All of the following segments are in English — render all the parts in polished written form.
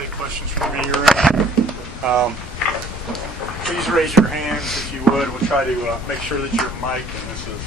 take questions from the media room. Please raise your hands if you would. We'll try to make sure that your mic and this is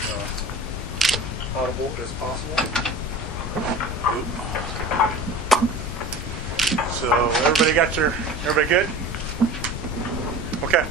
audible as possible. So everybody good? Okay.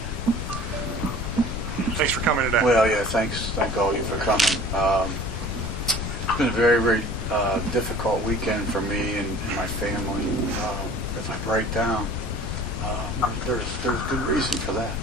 Thanks for coming today. Well, yeah, thank all of you for coming. It's been a very, very difficult weekend for me and my family. If I break down, there's good reason for that.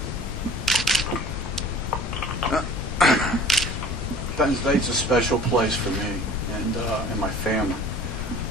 Penn State's a special place for me and my family.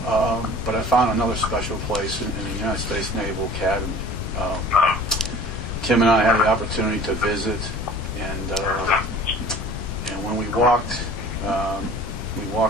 But I found another special place in the United States Naval Academy. Kim and I had the opportunity to visit, and when we walked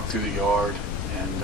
through the yard and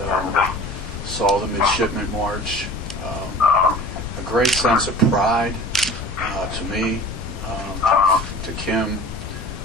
saw the midshipman march. A great sense of pride to me, to Kim,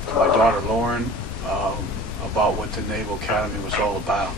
to my daughter Lauren, about what the Naval Academy was all about.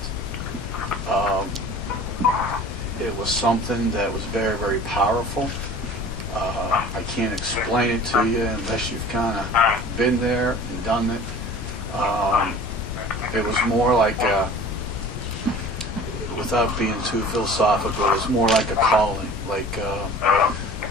It was something that was very, very powerful. I can't explain it to you unless you've kind of been there and done it. It was more like without being too philosophical, it was more like a calling. Like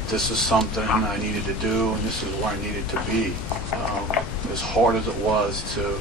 this is something I needed to do, and this is where I needed to be. As hard as it was to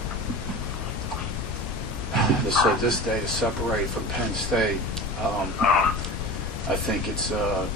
this day to separate from Penn State, I think it's sort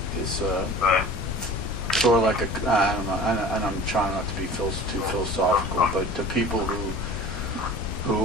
of like I don't know, and I'm trying not to be too philosophical, but the people who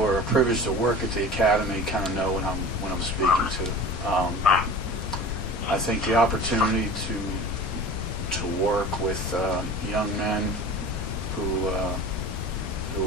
are privileged to work at the academy kind of know when I'm speaking to. I think the opportunity to work with young men who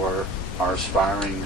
are aspiring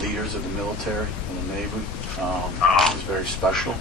leaders of the military and the Navy is very special,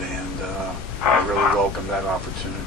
and I really welcome that opportunity.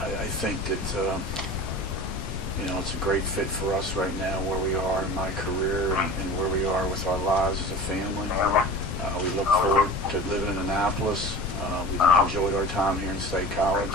I think that it's a great fit for us right now where we are in my career and where we are with our lives as a family. We look forward to living in Annapolis. We've enjoyed our time here in State College.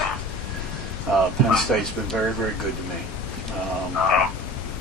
Penn State's been very, very good to me.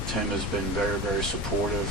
Tim has been very, very supportive.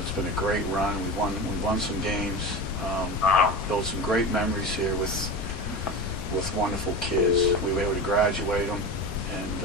It's been a great run. We won some games. Built some great memories here with wonderful kids. We were able to graduate them and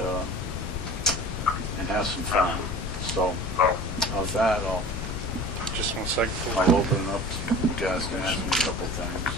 have some fun. So, with that, just 1 second. I'll open it up to you guys to ask me a couple things.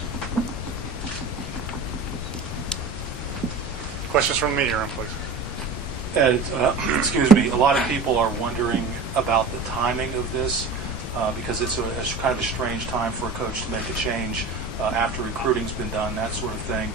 Questions from the media room, please. Ed, excuse me, a lot of people are wondering about the timing of this because it's a kind of a strange time for a coach to make a change after recruiting's been done, that sort of thing.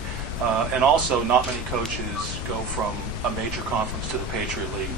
And also, not many coaches go from a major conference to the Patriot League.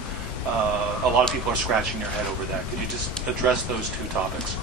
A lot of people are scratching their head over that. Could you just address those two topics?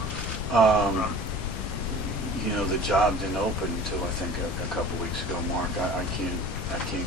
The job didn't open until I think a couple weeks ago, Mark. I can't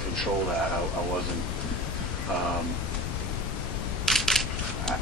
control that. I wasn't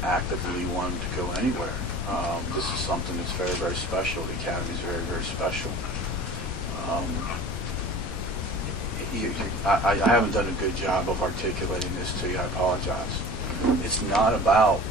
actively wanting to go anywhere. This is something that's very, very special. The Academy is very, very special. I haven't done a good job of articulating this to you. I apologize. It's not about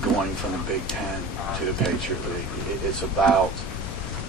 going from the Big Ten to the Patriot League. It's about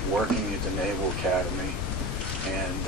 working at the Naval Academy and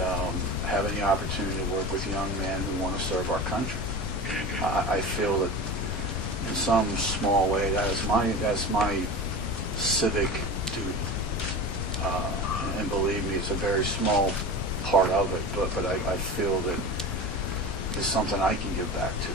having the opportunity to work with young men who want to serve our country. I feel that in some small way that's my civic duty. And believe me, it's a very small part of it, but I feel that it's something I can give back to.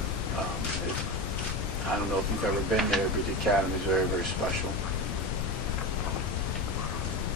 I don't know if you've ever been there, but the Academy is very, very special.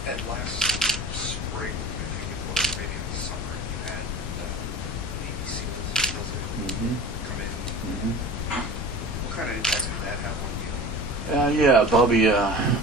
And last spring, I think it was, maybe in the summer, you had Navy SEALs, was it, come in. What kind of impact did that have on you?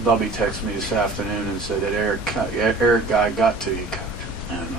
Bubby texted me this afternoon and said that Eric guy got to you, Coach. And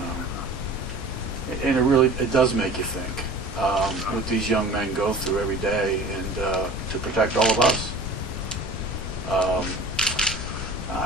it does make you think. What these young men go through every day, and to protect all of us.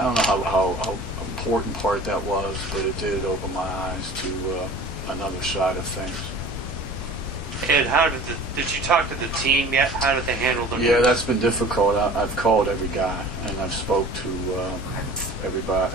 I don't know how important part that was, but it did open my eyes to another side of things. Ed, how did you talk to the team yet? How did they handle the Yeah, that's been difficult. I've called every guy, and I've spoke to every guy.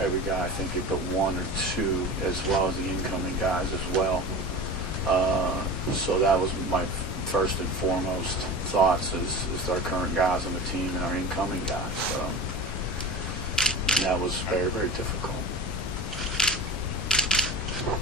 I think but one or two, as well as the incoming guys as well. So that was my first and foremost thoughts is our current guys on the team and our incoming guys. And that was very, very difficult.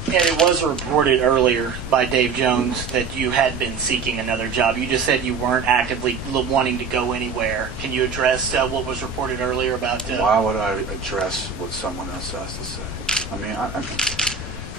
And it was reported earlier by Dave Jones that you had been seeking another job. You just said you weren't actively wanting to go anywhere. Can you address what was reported earlier about... Why would I address what someone else has to say? I mean,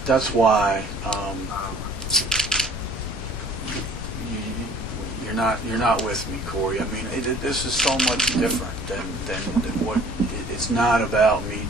that's why you're not with me, Corey. I mean, this is so much different than what... It's not about me...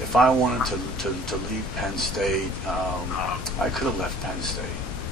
If I wanted to leave Penn State, I could have left Penn State.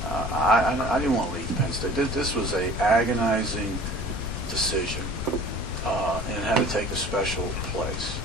I didn't want to leave Penn State. This was a agonizing decision, and it had to take a special place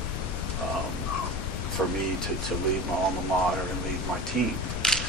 for me to leave my alma mater and leave my team,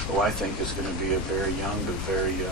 who I think is going to be a very young but very...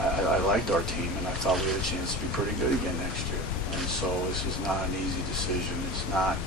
I liked our team, and I thought we had a chance to be pretty good again next year. And so this is not an easy decision. It's not...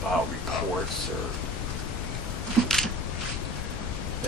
about reports or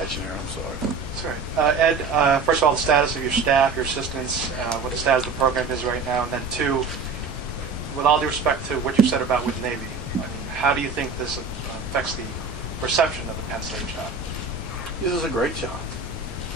I'm sorry. That's right. Ed, first of all, the status of your staff, your assistants, what the status of the program is right now, and then two, with all due respect to what you said about with Navy, I mean, how do you think this affects the perception of the Penn State job? This is a great job.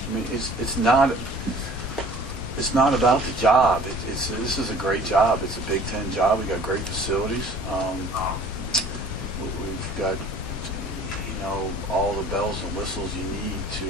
I mean, it's not about the job. This is a great job. It's a Big Ten job. We got great facilities. We've got all the bells and whistles you need to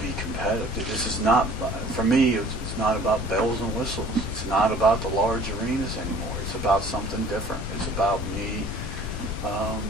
be competitive. This is not, for me. It's not about bells and whistles. It's not about the large arenas anymore. It's about something different. It's about me kind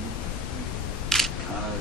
of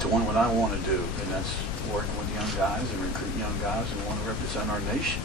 doing what I want to do, and that's working with young guys and recruiting young guys who want to represent our nation.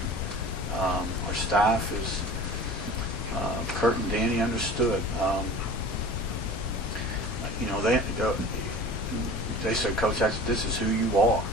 Our staff is, Kurt and Danny understood. They said, Coach, this is who you are.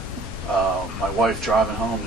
My wife driving home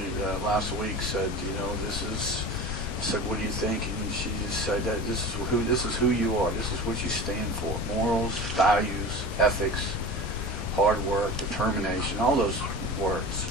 last week said, I said, what do you think? And she just said that this is who you are. This is what you stand for. Morals, values, ethics, hard work, determination, all those words.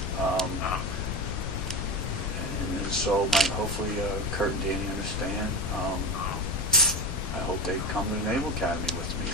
And so hopefully Kurt and Danny understand. I hope they come to the Naval Academy with me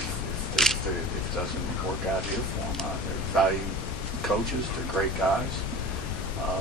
if it doesn't work out here for them. They're valued coaches. They're great guys.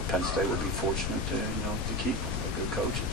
Penn State would be fortunate to keep them. They're good coaches.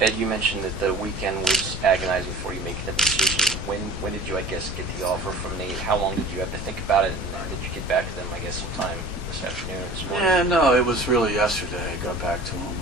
Ed, you mentioned that the weekend was agonizing before you make the decision. When did you, get the offer from Nate? How long did you have to think about it? And did you get back to them, sometime this afternoon or this morning? Yeah, no, it was really yesterday I got back to him.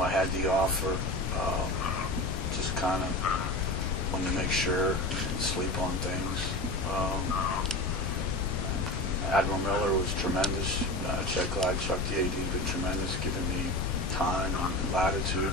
I had the offer, just kind of wanted to make sure and sleep on things. Admiral Miller was tremendous. Chuck the AD been tremendous, giving me time and latitude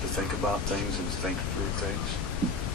to think about things and think through things.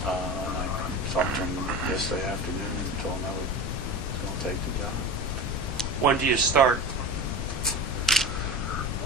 And I talked to him yesterday afternoon and told him I was going to take the job. When do you start?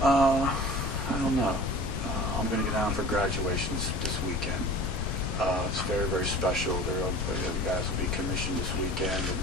I don't know. I'm going to get down for graduations this weekend. It's very, very special. The guys will be commissioned this weekend, and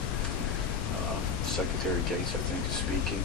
Secretary Gates, I think, is speaking,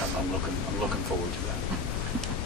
and I'm looking forward to that.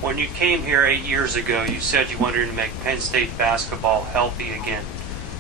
When you came here 8 years ago, you said you wanted to make Penn State basketball healthy again.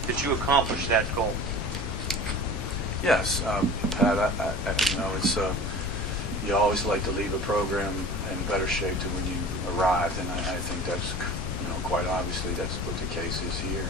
Did you accomplish that goal? Yes, Pat. It's you always like to leave a program in better shape than when you arrived, and I think that's, quite obviously that's what the case is here.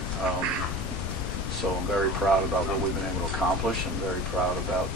So I'm very proud about what we've been able to accomplish. I'm very proud about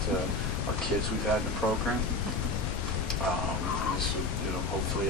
our kids we've had in the program. Hopefully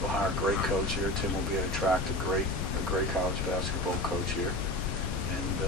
we'll hire a great coach here. Tim will be able to attract a great college basketball coach here, and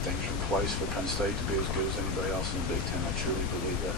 things are in place for Penn State to be as good as anybody else in the Big Ten. I truly believe that.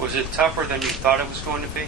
Was it tougher than you thought it was going to be?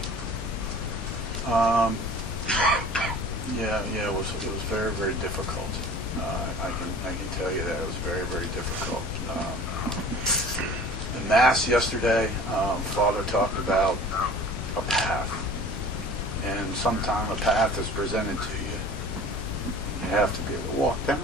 Yeah, it was very, very difficult. I can tell you that it was very, very difficult. In Mass yesterday, Father talked about a path, and sometimes a path is presented to you. You have to be able to walk down.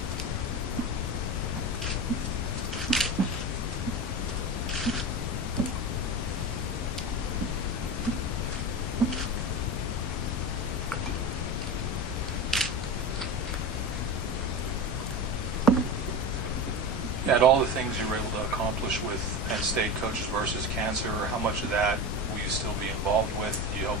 At all the things you were able to accomplish with Penn State Coaches versus Cancer, how much of that will you still be involved with? Do you hope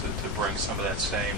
to bring some of that same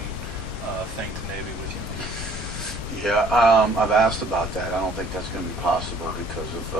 thing to Navy with you? Yeah, I've asked about that. I don't think that's going to be possible because of,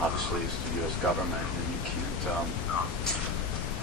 obviously, it's the U.S. government, and you can't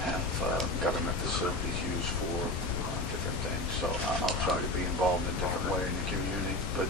have government facilities used for different things. So I'll try to be involved in a different way in the community. But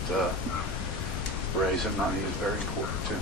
raising money is very important, too.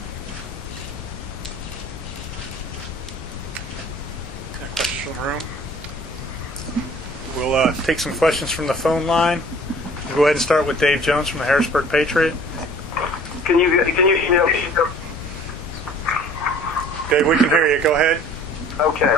Any questions from the room? We'll take some questions from the phone line. We'll go ahead and start with Dave Jones from the Harrisburg Patriot. Can you hear me? Dave, we can hear you. Go ahead. Okay.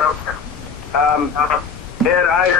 Ed, I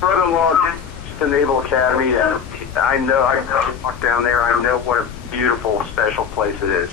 brother-in-law to Naval Academy, and I know I walk down there. I know what a beautiful, special place it is.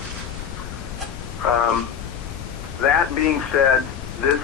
That being said, this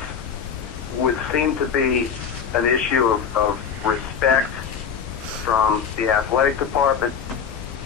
would seem to be an issue of respect from the athletic department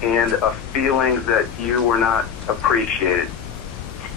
and a feeling that you were not appreciated.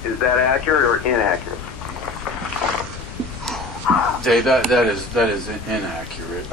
Is that accurate or inaccurate? Dave, that is inaccurate.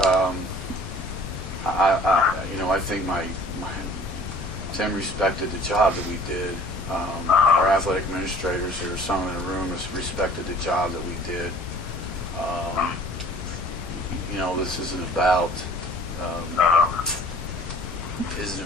I think my Tim respected the job that we did. Our athletic administrators, there were some in the room, respected the job that we did. This isn't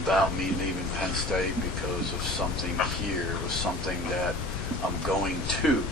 about me leaving Penn State because of something here. It was something that I'm going to,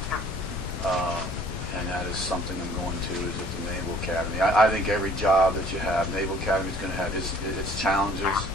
and that is something I'm going to is at the Naval Academy. I think every job that you have, Naval Academy is going to have its challenges.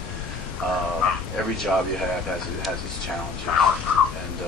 Every job you have has its challenges, and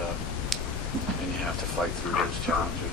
you have to fight through those challenges.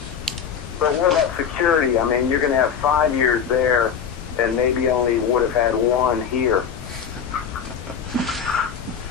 But what about security? I mean, you're going to have 5 years there, and maybe only would have had 1 here.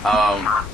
I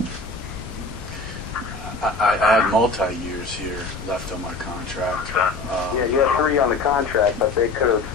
had multi-years here left on my contract. Yeah, you had 3 on the contract, but they could have.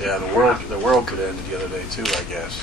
Yeah, the world could end the other day too, I guess.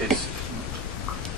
It's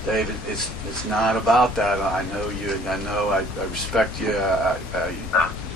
David. It's not about that. I know you. I know. I respect you.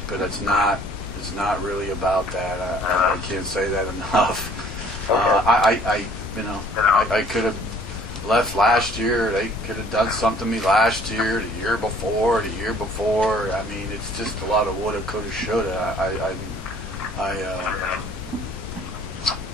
But it's not really about that. I can't say that enough. I could have left last year. They could have done something to me last year, the year before. I mean, it's just a lot of woulda, coulda, shoulda. I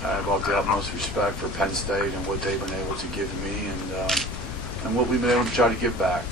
have all the utmost respect for Penn State and what they've been able to give me, and what we've been able to try to give back.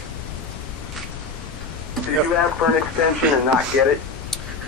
Did you ask for an extension and not get it?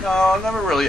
No, never really.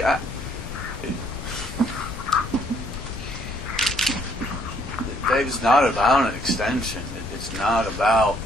Dave, it's not about an extension. It's about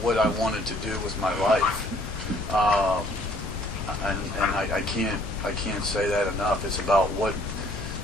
what I wanted to do with my life. And I can't say that enough. It's about what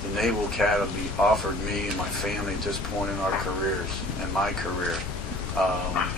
the Naval Academy offered me and my family at this point in our careers, and my career.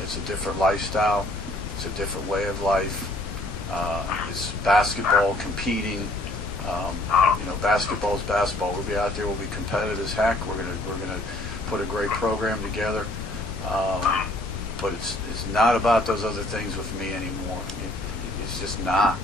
It's a different lifestyle. It's a different way of life. It's basketball, competing. Basketball's basketball. We'll be out there. We'll be competitive as heck. We're gonna put a great program together. But it's not about those other things with me anymore. It's just not.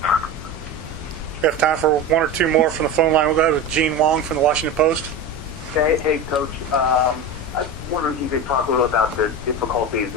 We have time for 1 or 2 more from the phone line. We'll go ahead with Gene Wong from the Washington Post. Hey, Coach. I was wondering if you could talk a little about the difficulties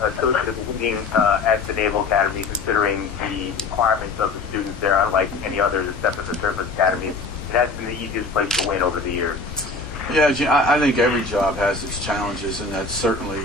associated with winning at the Naval Academy, considering the requirements of the students there, unlike any others except for the Surface Academies. It has been the easiest place to win over the years. Yeah, I think every job has its challenges, and that certainly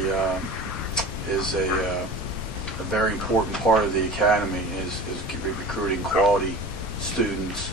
is a very important part of the academy is recruiting quality students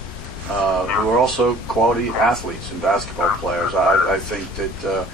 who are also quality athletes and basketball players. I think that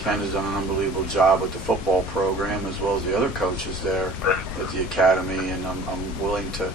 Ken has done an unbelievable job with the football program as well as the other coaches there at the academy, and I'm willing to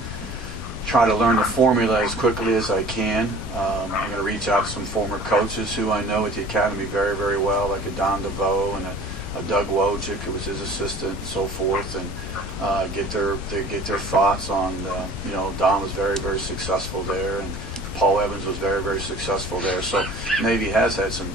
try to learn the formula as quickly as I can. I'm going to reach out to some former coaches who I know at the academy very, very well, like a Don DeVoe and a Doug Wojcik, who was his assistant, and so forth, and get their thoughts on. Don was very, very successful there, and Paul Evans was very, very successful there. So Navy has had some,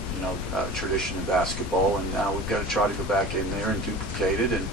tradition in basketball, and now we've got to try to go back in there and duplicate it and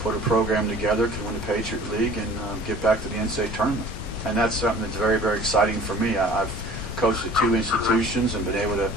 put a program together, can win the Patriot League, and get back to the NCAA tournament. And that's something that's very, very exciting for me. I've coached at 2 institutions and been able to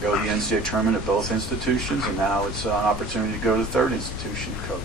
go to the NCAA tournament at both institutions, and now it's an opportunity to go to the 3rd institution to coach.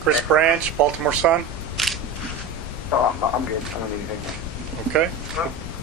Chris Branch, Baltimore Sun. Oh, I'm good. I don't need anything. Okay.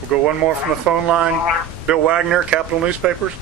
We'll go one more from the phone line. Bill Wagner, Capital Newspapers.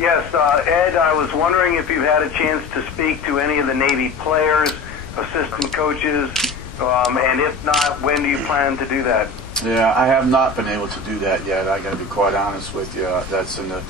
Yes, Ed, I was wondering if you've had a chance to speak to any of the Navy players, assistant coaches, and if not, when do you plan to do that? Yeah, I have not been able to do that yet. I got to be quite honest with you. That's in the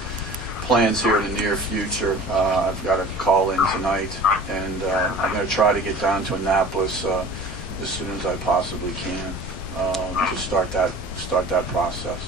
plans here in the near future. I've got a call in tonight, and I'm going to try to get down to Annapolis as soon as I possibly can to start that process.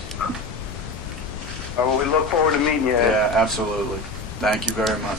Well, we look forward to meeting you, Ed. Yeah, absolutely. Thank you very much.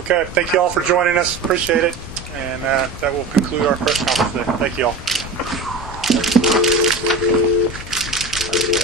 Okay, thank you all for joining us. Appreciate it. And that will conclude our press conference today. Thank you all.